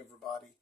everybody.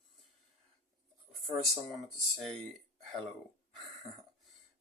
First, I wanted to say hello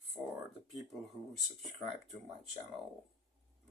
for the people who subscribe to my channel.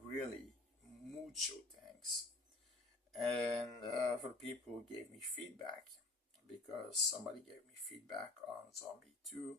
Really, mucho thanks. And for the people who gave me feedback, because somebody gave me feedback on Zombie 2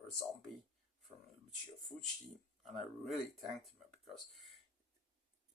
or Zombie from Lucio Fucci, and I really thanked him because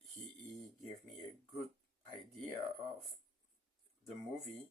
he gave me a good idea of the movie,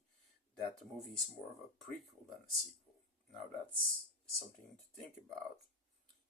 that the movie is more of a prequel than a sequel. Now that's something to think about.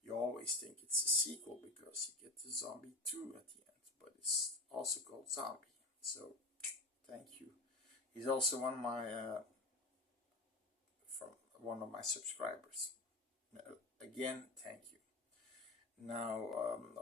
You always think it's a sequel because you get the Zombie 2 at the end, but it's also called Zombie. So thank you. He's also one of my subscribers. Again, thank you. Now,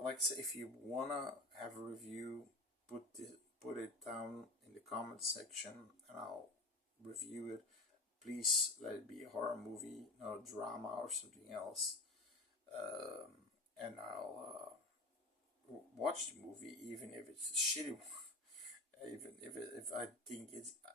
like I say, if you wanna have a review, put it down in the comment section, and I'll review it. Please let it be a horror movie, not a drama or something else. And I'll watch the movie, even if it's a shitty one. Even if I think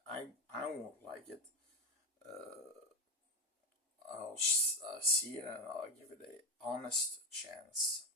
I won't like it. I'll see it and I'll give it a honest chance.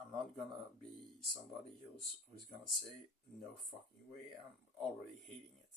I'm not gonna be somebody who's gonna say no fucking way. I'm already hating it.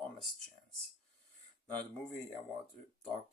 Honest chance. Now the movie I want to talk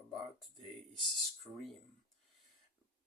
about today is Scream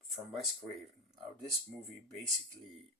from Wes Craven. Now this movie basically,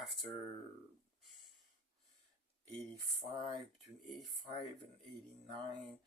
after 85, between 85 and 89,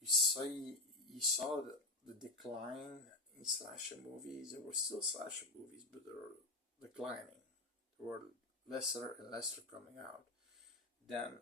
you saw the decline in slasher movies. There were still slasher movies, but they were declining. There were lesser and lesser coming out. Then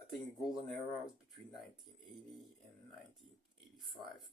I think the golden era was between 1980 and 1985.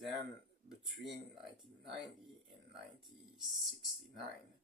Then between 1990 and 1969,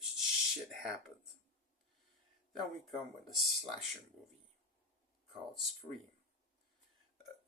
shit happened. Then we come with a slasher movie called Scream.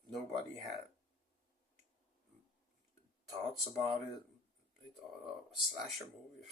Nobody had thoughts about it. They thought, oh, a slasher movie,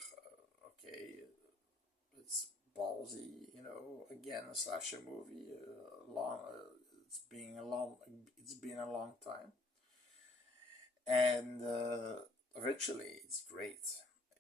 okay, it's ballsy, again, a slasher movie, it's been a long time. And eventually it's great.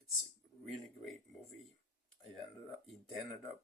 It's a really great movie. It ended up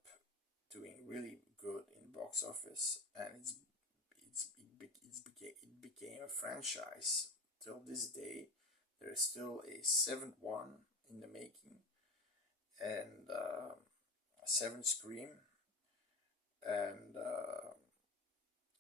doing really good in box office, and it became a franchise. Till this day, there is still a seventh one in the making, and a seventh Scream. And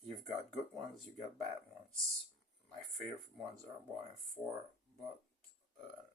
you've got good ones, you've got bad ones. My favorite ones are 1 and 4, but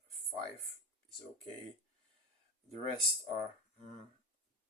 5 is okay. The rest are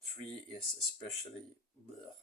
3 is especially bleh.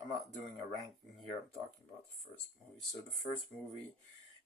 I'm not doing a ranking here. I'm talking about the first movie. So the first movie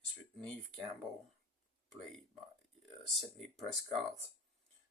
is with Neve Campbell, played by Sidney Prescott,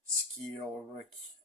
Skeet Ulrich,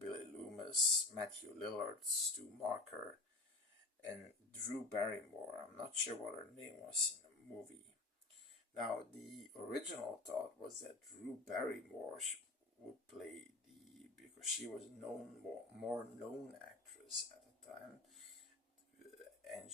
Billy Loomis, Matthew Lillard, Stu Marker, and Drew Barrymore. I'm not sure what her name was in the movie. Now, the original thought was that Drew Barrymore would play because she was more known actress at the time, and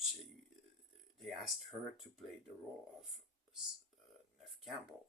they asked her to play the role of Neve Campbell,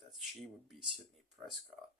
that she would be Sidney Prescott,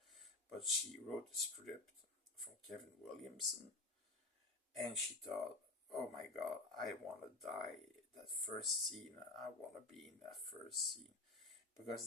but she wrote the script from Kevin Williamson, and she thought, oh my god, I want to die that first scene. I want to be in that first scene, because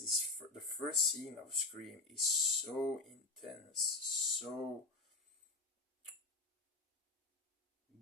the first scene of Scream is so intense, so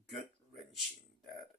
gut-wrenching that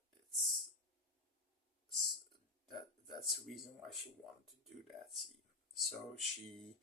that's the reason why she wanted to do that scene. So she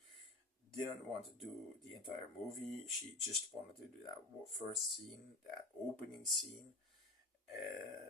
didn't want to do the entire movie. She just wanted to do that first scene, that opening scene,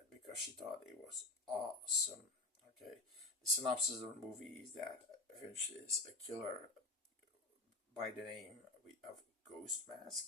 because she thought it was awesome. Okay, the synopsis of the movie is that eventually is a killer by the name of Ghost Mask.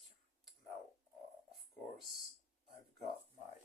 Now, of course, I've got my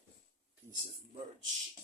piece of merch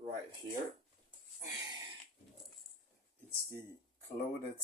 right here. It's the clothed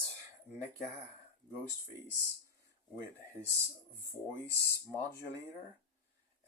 NECA Ghostface with his voice modulator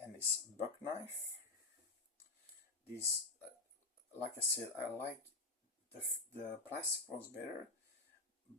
and his buck knife. These, like I said, I like the plastic ones better,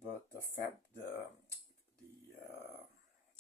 but the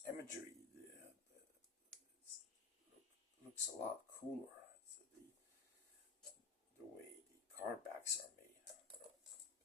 imagery looks a lot cooler. The way the card backs are made,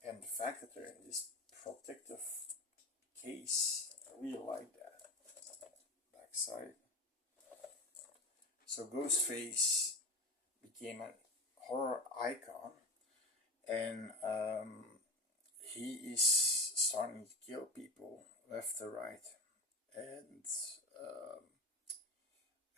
and the fact that they're in this protective case, I really like that backside. So Ghostface became a horror icon, and he is starting to kill people left and right, and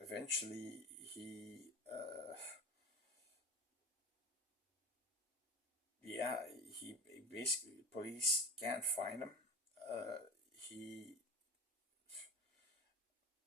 eventually yeah, he basically, the police can't find him. He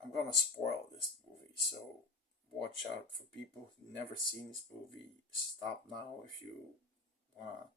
I'm gonna spoil this movie, so watch out for people who never seen this movie. Stop now if you wanna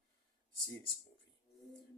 see this movie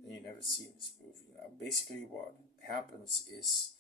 and you never seen this movie. Now, basically, what happens is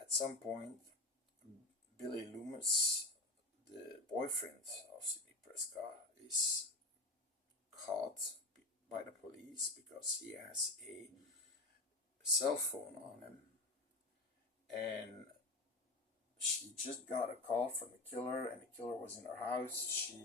at some point, Billy Loomis, the boyfriend of Sidney Prescott, is caught by the police because he has a cell phone on him, and she just got a call from the killer, and the killer was in her house. In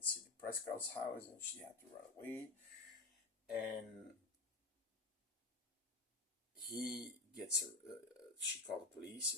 Sidney Prescott's house, and she had to run away. And he gets she called the police.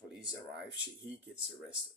Police arrive. He gets arrested.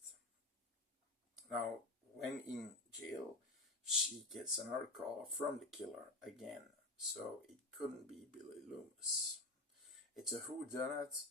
Now, when in jail, she gets another call from the killer again. So it couldn't be Billy Loomis. It's a whodunit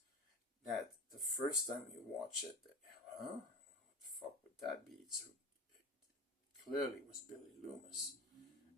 that the first time you watch it, huh? What the fuck would that be? It clearly was Billy Loomis,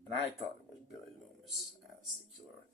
and I thought it was Billy Loomis as the killer.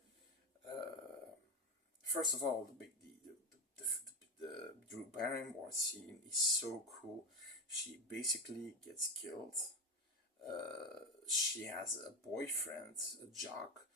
First of all, the Drew Barrymore scene is so cool. She basically gets killed. She has a boyfriend, a jock,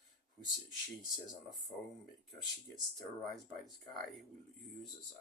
she says on the phone, because she gets terrorized by this guy who uses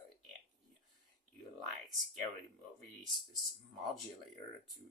you like scary movies, this modulator to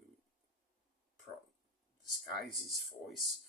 disguise his voice,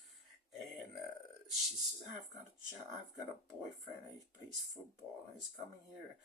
and she says, I've got a boyfriend, and he plays football, and he's coming here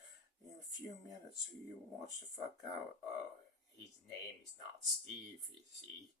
in a few minutes, so you watch the fuck out. Oh, his name is not Steve, you see.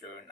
Turn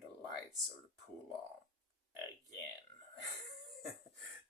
the lights of the pool on again.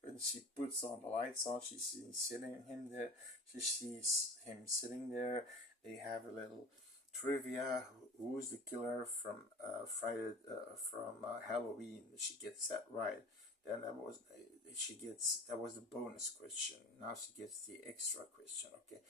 When she puts on the lights on, she sees him there. She sees him sitting there. They have a little trivia. Who's the killer from Halloween? She gets that right. Then that was the bonus question. Now she gets the extra question. Okay.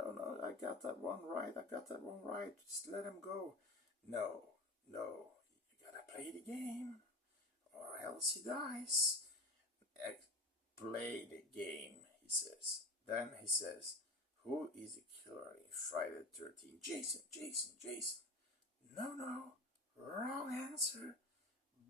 Oh no, I got that one right. Just let him go. No, you gotta play the game, or else he dies. Play the game, he says. Then he says, who is the killer in Friday the 13th? Jason. No, wrong answer.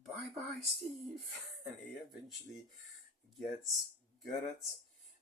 Bye, Steve. And he eventually gets gutted.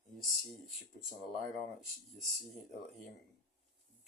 And you see, she puts on the light on it. You see him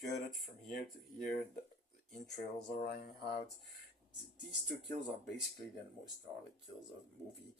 gutted from here to here. The entrails are running out. These two kills are basically the most gnarly kills of the movie.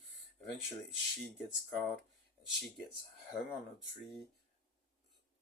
Eventually, she gets caught and she gets hung on a tree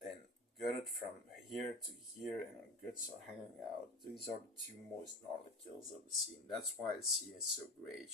and gutted from here to here, and her guts are hanging out. These are the two most gnarly kills of the scene. That's why the scene is so great.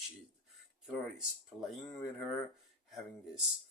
Killer is playing with her, having this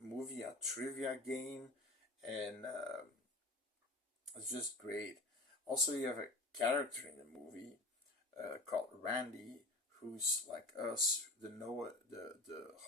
movie a trivia game, and it's just great. Also, you have a character in the movie called Randy, who's like us, the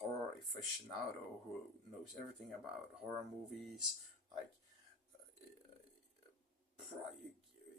horror aficionado who knows everything about horror movies. Like,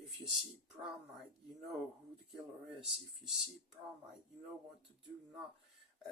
if you see Prom Night, you know who the killer is. If you see Prom Night, you know what to do. Not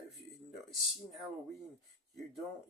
if you seen Halloween, you don't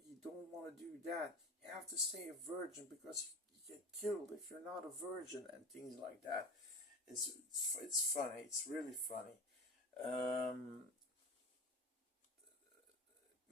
want to do that. You have to stay a virgin because you get killed if you're not a virgin, and things like that. It's funny. It's really funny.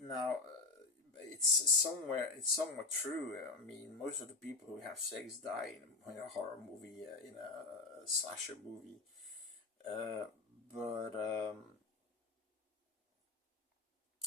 Now, it's somewhat true. I mean, most of the people who have sex die in a horror movie, in a slasher movie. Uh, but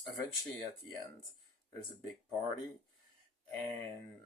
eventually, at the end, there's a big party, and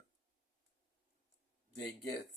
they get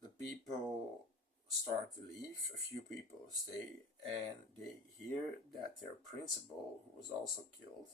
the people start to leave. A few people stay, and they hear that their principal, who was also killed,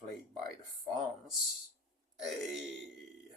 played by the Fonz. Hey,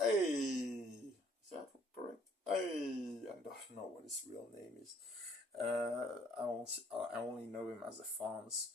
hey, is that correct? Hey, I don't know what his real name is. I only know him as the Fonz,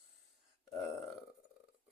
uh,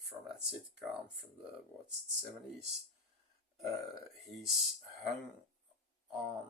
from that sitcom from the what's it, 70s. He's hung on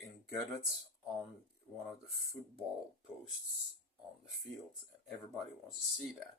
and gutted on one of the football posts on the field, and everybody wants to see that.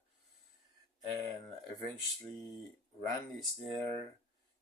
And eventually, Randy's there,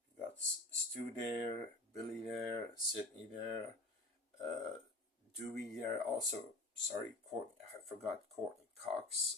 you got Stu there, Billy there, Sydney there, uh, Dewey there. Also, sorry, Courtney, I forgot Courtney Cox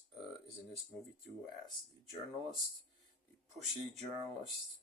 is in this movie too as the journalist, the pushy journalist.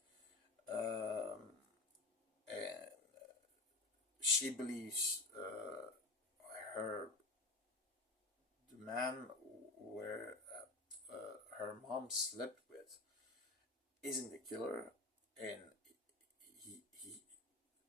And she believes her the man where her mom slept with isn't the killer, and he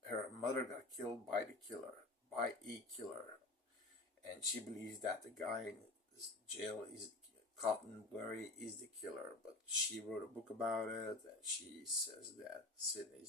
her mother got killed by the killer, by a killer, and she believes that the guy in jail is Cottonberry is the killer, but she wrote a book about it, and she says that Sydney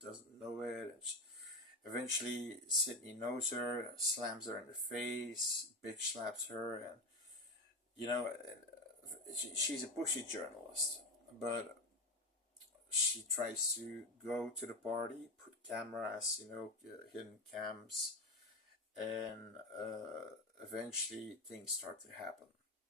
doesn't know it, and eventually Sydney knows her, slams her in the face, bitch slaps her, and you know, she's a pushy journalist, but she tries to go to the party, put cameras, hidden cams, and eventually things start to happen.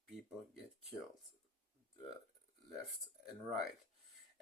People get killed, left and right,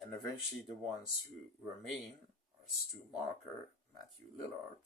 and eventually the ones who remain are Stu Marker, Matthew Lillard,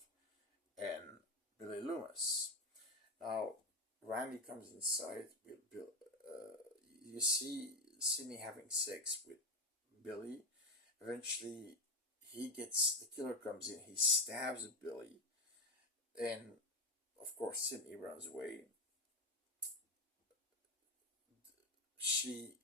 and Billy Loomis. Now, Randy comes inside with Bill. You see Sidney having sex with Billy. Eventually, the killer comes in, he stabs Billy, and of course, Sidney runs away. She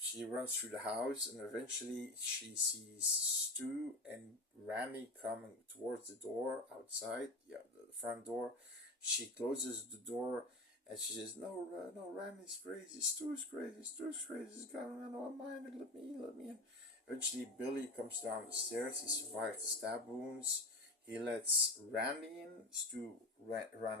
she runs through the house, and eventually she sees Stu and Randy coming towards the door outside, yeah, the front door. She closes the door and she says, "No, no, Randy's crazy. Stu's crazy. Stu's crazy. He's got no mind. Let me in." Eventually, Billy comes down the stairs. He survives the stab wounds. He lets Randy in. Stu ran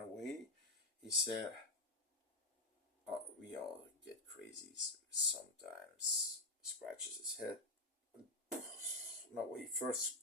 away. He said, "Oh, we all get crazy sometimes." Scratches his head. No, he first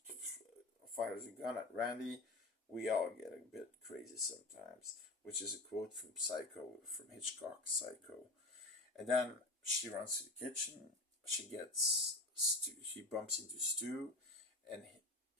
fires a gun at Randy. "We all get a bit crazy sometimes," which is a quote from Psycho, from Hitchcock's Psycho. And then she runs to the kitchen. She gets Stu. She bumps into Stu, and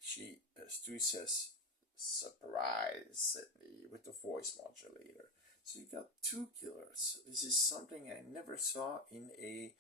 Stu says, "Surprise, Sydney," with the voice modulator. So you got two killers. This is something I never saw in a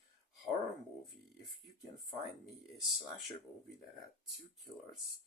horror movie. If you can find me a slasher movie that had two killers,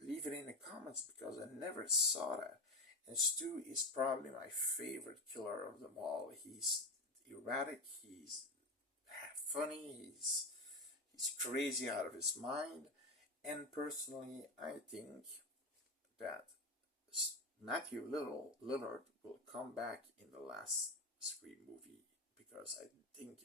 leave it in the comments, because I never saw that. And Stu is probably my favorite killer of them all. He's erratic, he's funny, he's crazy out of his mind. And personally, I think that Matthew Lillard will come back in the last Scream movie, because I think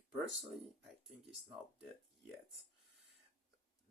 he's not dead yet.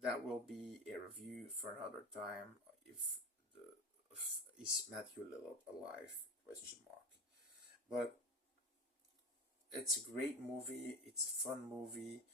That will be a review for another time. Is Matthew Lillard alive? Question mark. But it's a great movie. It's a fun movie.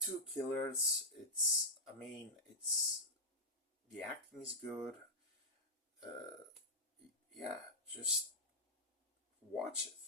Two killers. It's the acting is good. Yeah, just watch it.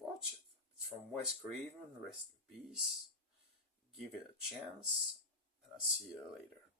Watch it. It's from Wes Craven. Rest in peace. Give it a chance, and I'll see you later.